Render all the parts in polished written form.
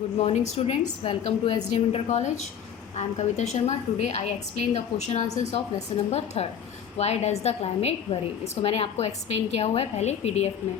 Good morning students, welcome to SDM Inter College. I am Kavita Sharma. Today I explain the question answers of lesson number 3rd. Why does the climate vary? इसको मैंने आपको explain किया हुआ है पहले PDF में.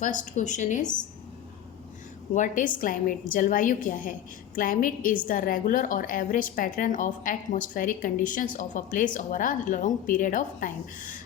First question is what is climate? जलवायु क्या है? Climate is the regular or average pattern of atmospheric conditions of a place over a long period of time.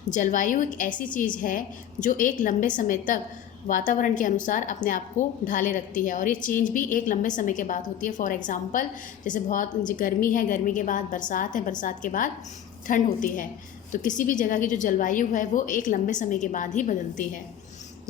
जलवायु एक ऐसी चीज़ है जो एक लंबे समय तक वातावरण के अनुसार अपने आप को ढाले रखती है और ये चेंज भी एक लंबे समय के बाद होती है. फॉर एग्जांपल जैसे बहुत गर्मी है, गर्मी के बाद बरसात है, बरसात के बाद ठंड होती है. तो किसी भी जगह की जो जलवायु है वो एक लंबे समय के बाद ही बदलती है.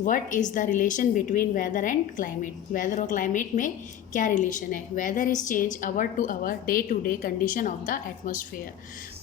What is the relation between weather and climate? Weather और क्लाइमेट में क्या रिलेशन है? Weather is change hour to hour, day to day condition of the atmosphere.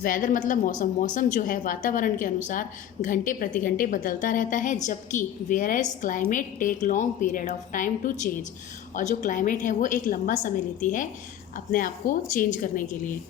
Weather मतलब मौसम. मौसम जो है वातावरण के अनुसार घंटे प्रति घंटे बदलता रहता है, जबकि whereas climate take long period of time to change. और जो क्लाइमेट है वो एक लंबा समय लेती है अपने आप को चेंज करने के लिए.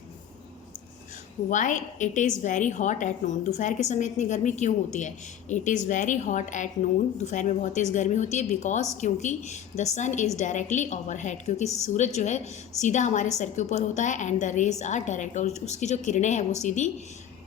Why it is very hot at noon? दोपहर के समय इतनी गर्मी क्यों होती है? It is very hot at noon. दोपहर में बहुत तेज़ गर्मी होती है. बिकॉज क्योंकि the sun is directly over head. क्योंकि सूरज जो है सीधा हमारे सर के ऊपर होता है. And the rays are direct. और उसकी जो किरणें हैं वो सीधी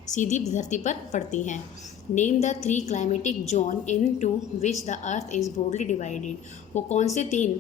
सीधी धरती पर पड़ती हैं. Name the 3 climatic zone into which the earth is broadly divided. वो कौन से 3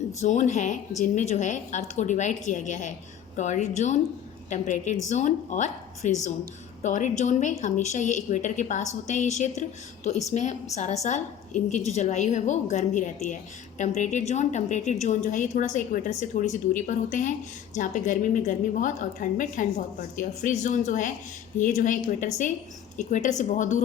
जोन हैं जिनमें जो है अर्थ को डिवाइड किया गया है? टॉरिड जोन, टेम्परेटेड जोन और फ्रीज जोन. टॉरिड जोन में हमेशा ये इक्वेटर के पास होते हैं ये क्षेत्र, तो इसमें सारा साल इनकी जो जलवायु है वो गर्म ही रहती है. टेम्परेटेड जोन जो है ये थोड़ा सा इक्वेटर से थोड़ी सी दूरी पर होते हैं, जहाँ पे गर्मी में गर्मी बहुत और ठंड में ठंड बहुत पड़ती है. और फ्रीज जोन जो है ये जो है इक्वेटर से बहुत दूर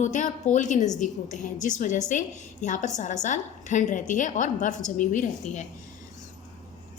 होते हैं और पोल के नज़दीक होते हैं, जिस वजह से यहाँ पर सारा साल ठंड रहती है और बर्फ़ जमी हुई रहती है.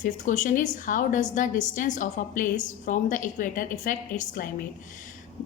Fifth question is how does the distance of a place from the equator affect its climate?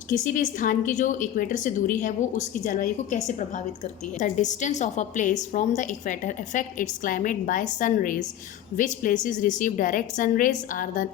किसी भी स्थान की जो इक्वेटर से दूरी है वो उसकी जलवायु को कैसे प्रभावित करती है? The distance of a place from the equator affect its climate by sun rays. Which places receive direct sun rays are the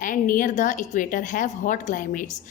and near the equator have hot climates.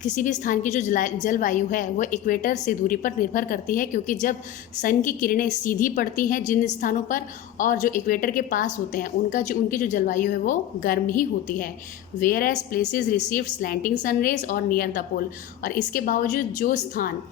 किसी भी स्थान की जो जलवायु है वो इक्वेटर से दूरी पर निर्भर करती है, क्योंकि जब सन की किरणें सीधी पड़ती हैं जिन स्थानों पर और जो इक्वेटर के पास होते हैं उनकी जो जलवायु है वो गर्म ही होती है. Whereas places receive slanting sun rays और नियर द पोल. और इसके बावजूद जो स्थान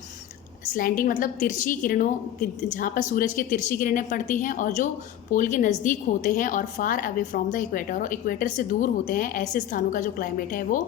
स्लैंटिंग मतलब तिरछी किरणों जहाँ पर सूरज की तिरछी किरणें पड़ती हैं और जो पोल के नज़दीक होते हैं और far away from the equator और इक्वेटर से दूर होते हैं, ऐसे स्थानों का जो क्लाइमेट है वो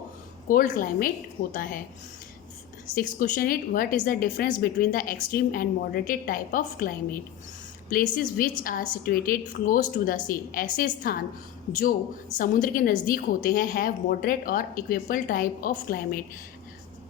कोल्ड क्लाइमेट होता है. 6th question it what is the difference between the extreme and moderated type of climate? Places which are situated close to the sea. ऐसे स्थान जो समुद्र के नज़दीक होते हैं हैव मॉडरेट और इक्वेबल टाइप ऑफ क्लाइमेट.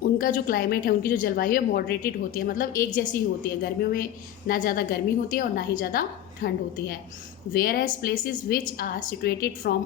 उनका जो क्लाइमेट है, उनकी जो जलवायु है मॉडरेटेड होती है, मतलब एक जैसी ही होती है. गर्मियों में ना ज़्यादा गर्मी होती है और ना ही ज़्यादा ठंड होती है. Whereas places which are situated from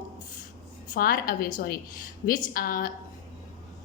far away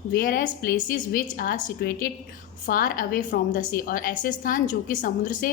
whereas places which are situated far away from the sea. और ऐसे स्थान जो कि समुद्र से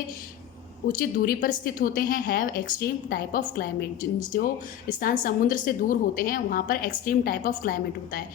उचित दूरी पर स्थित होते हैं have extreme type of climate. जो स्थान समुद्र से दूर होते हैं वहाँ पर एक्सट्रीम टाइप ऑफ क्लाइमेट होता है.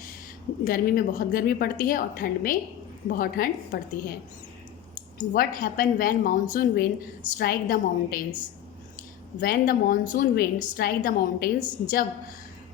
गर्मी में बहुत गर्मी पड़ती है और ठंड में बहुत ठंड पड़ती है. What happen when monsoon wind strike the mountains? When the monsoon wind strike the mountains, जब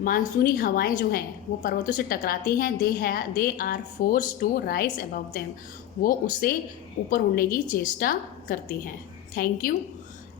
मानसूनी हवाएं जो हैं वो पर्वतों से टकराती हैं, they are force to rise above them. वो उससे ऊपर उड़ने की चेष्टा करती हैं. Thank you.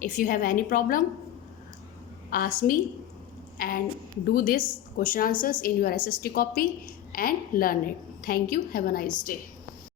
If you have any problem ask me and do this question answers in your SST copy and learn it. Thank you. Have a nice day.